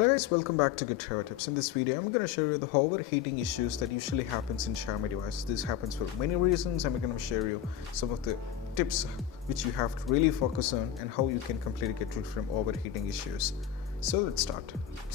Hello guys, welcome back to Good Hero Tips. In this video, I'm going to show you the overheating issues that usually happens in Xiaomi devices. This happens for many reasons. I'm going to share you some of the tips which you have to really focus on and how you can completely get rid from overheating issues. So let's start.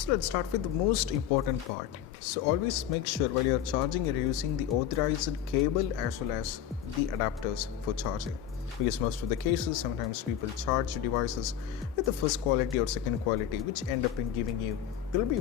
Let's start with the most important part. So always make sure while you're charging, you're using the authorized cable as well as the adapters for charging. Because most of the cases, sometimes people charge devices with the first quality or second quality, which end up in giving you, there will be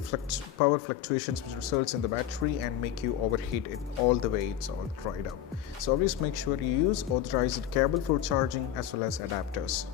power fluctuations which results in the battery and make you overheat it all the way it's all dried up. So always make sure you use authorized cable for charging as well as adapters.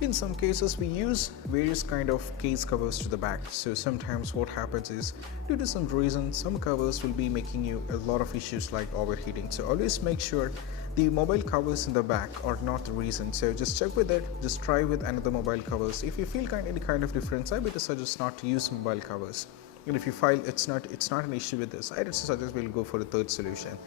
In some cases, we use various kind of case covers to the back. So sometimes what happens is, due to some reason, some covers will be making you a lot of issues like overheating. So always make sure the mobile covers in the back are not the reason. So just check with it, just try with another mobile covers. If you feel any kind of difference, I better suggest not to use mobile covers. And if you feel it's not an issue with this, I would suggest we'll go for a third solution.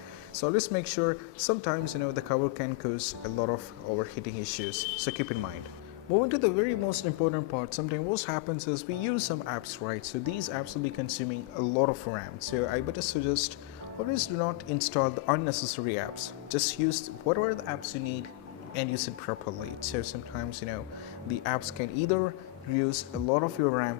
So always make sure, sometimes the cover can cause a lot of overheating issues. So keep in mind. Moving to the very most important part, sometimes what happens is we use some apps, right? So these apps will be consuming a lot of RAM. So I better suggest always do not install the unnecessary apps. Just use whatever the apps you need and use it properly. So sometimes the apps can either use a lot of your RAM,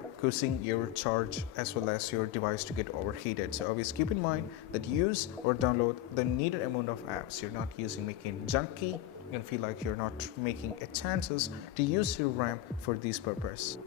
causing your charge as well as your device to get overheated. So always keep in mind that use or download the needed amount of apps. You're not making junky. You can feel like you're not making a chances to use your RAM for this purpose.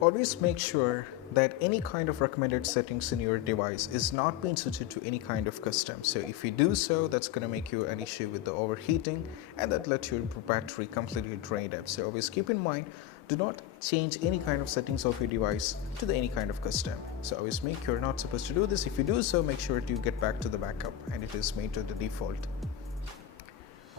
Always make sure that any kind of recommended settings in your device is not being switched to any kind of custom. So if you do so, that's going to make you an issue with the overheating and that let your battery completely drained up. So always keep in mind, do not change any kind of settings of your device to any kind of custom. So always make you're not supposed to do this. If you do so, make sure to get back to the backup and it is made to the default.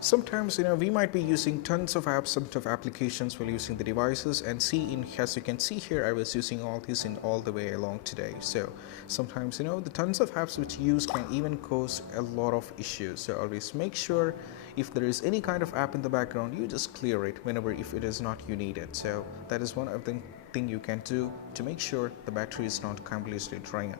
Sometimes we might be using tons of apps, tons of applications while using the devices, and as you can see here, I was using all these in all the way along today. So sometimes the tons of apps which you use can even cause a lot of issues. So always make sure if there is any kind of app in the background, you just clear it whenever if it is not you need it. So that is one of the thing you can do to make sure the battery is not completely drying up.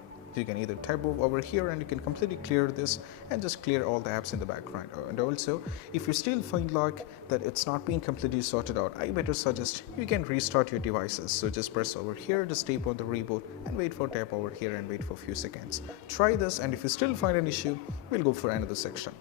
You can either type over here and you can completely clear this and just clear all the apps in the background. And also, if you still find like that it's not being completely sorted out, I better suggest you can restart your devices. So just press over here, just tap on the reboot and wait for tap over here and wait for a few seconds. Try this, and if you still find an issue, we'll go for another section.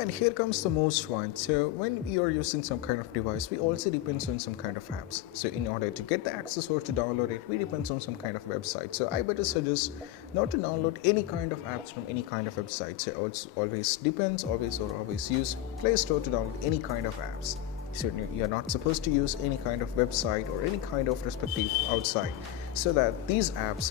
And here comes the most one. So when you're using some kind of device, we also depends on some kind of apps. So in order to get the access or to download it, we depends on some kind of website. So I better suggest not to download any kind of apps from any kind of website. So it always depends, always use Play Store to download any kind of apps. So you're not supposed to use any kind of website or any kind of respective outside, so that these apps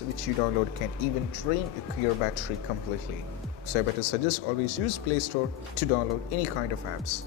which you download can even drain your battery completely. So I better suggest always use Play Store to download any kind of apps.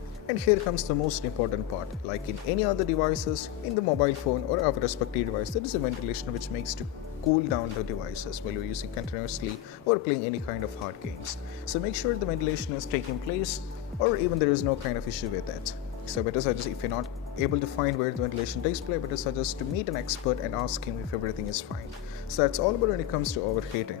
And here comes the most important part. Like in any other devices, in the mobile phone or our respective device, there is a ventilation which makes to cool down the devices while you're using continuously or playing any kind of hard games. So make sure the ventilation is taking place, or even there is no kind of issue with it. So better suggest, if you're not able to find where the ventilation takes place, better suggest to meet an expert and ask him if everything is fine. So that's all about when it comes to overheating.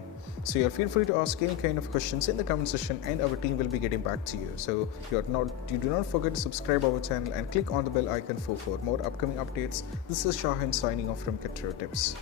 So you feel free to ask any kind of questions in the comment section and our team will be getting back to you. So you do not forget to subscribe our channel and click on the bell icon for more upcoming updates. This is Shahan signing off from Get Hero Tips.